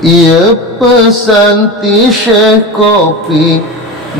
Ieu pesan ti Syekh Kopi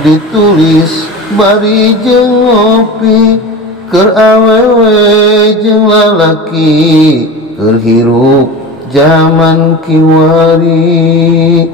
ditulis bari jeung ngopi, keur awewe jeung lalaki keur hirup zaman kiwari.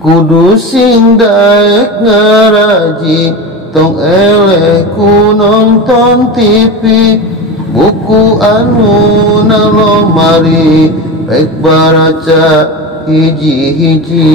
Kudu sing daek ngaraji tong eleh ku nonton TV, buku anu na lomari rek baraca hiji-hiji.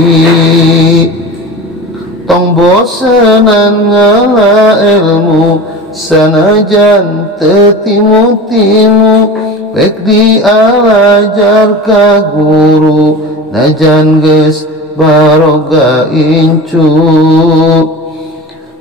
Tong bosenan ngala ilmu sanajan teu timu-timu, rek dialajar ka guru najan geus baroga incu.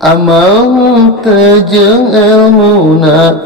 Amal teu jeung ilmuna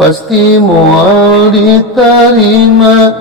pasti moal ditarima,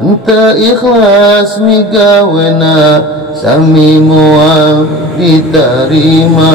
henteu ikhlas migawena sami moal ditarima.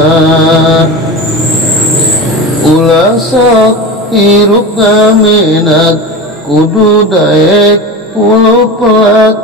Ulah sok hirup ngamenak kudu daek puluh pelak,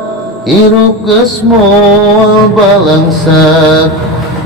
hirup geus moal balangsak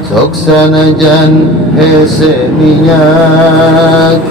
sok sanajan hese minyak.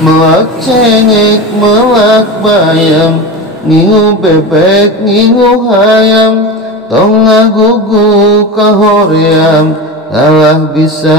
Melak cengek melak bayam, ngingu bebek ngingu hayam, tong ngagugu kahoream ngalah bisa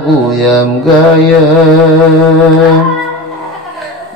guyam gayam.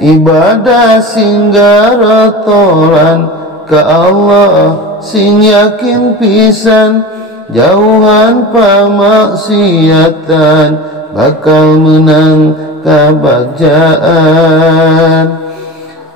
Ibadah sing garatolan ka Allah sing yakin pisan, jauhan pamaksiatan bakal menang kabagjaan.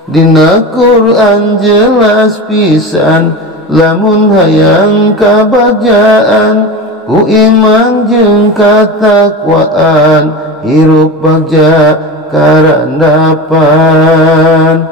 Dina Quran jelas pisan lamun hayang kabagjaan, ku iman jeung katakwaan hirup bagja karandapan.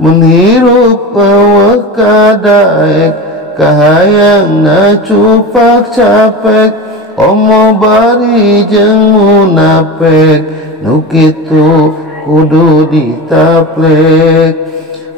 Mun hirup eueuh kadaek kahayang na cupak capek, omo bari jeung munafik nu kitu kudu ditaplek.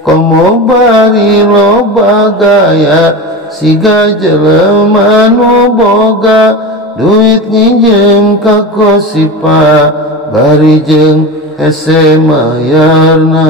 Komo bari loba gaya siga jelema nu boga, duit nginjem ka kosipa bari jeung hese mayarna.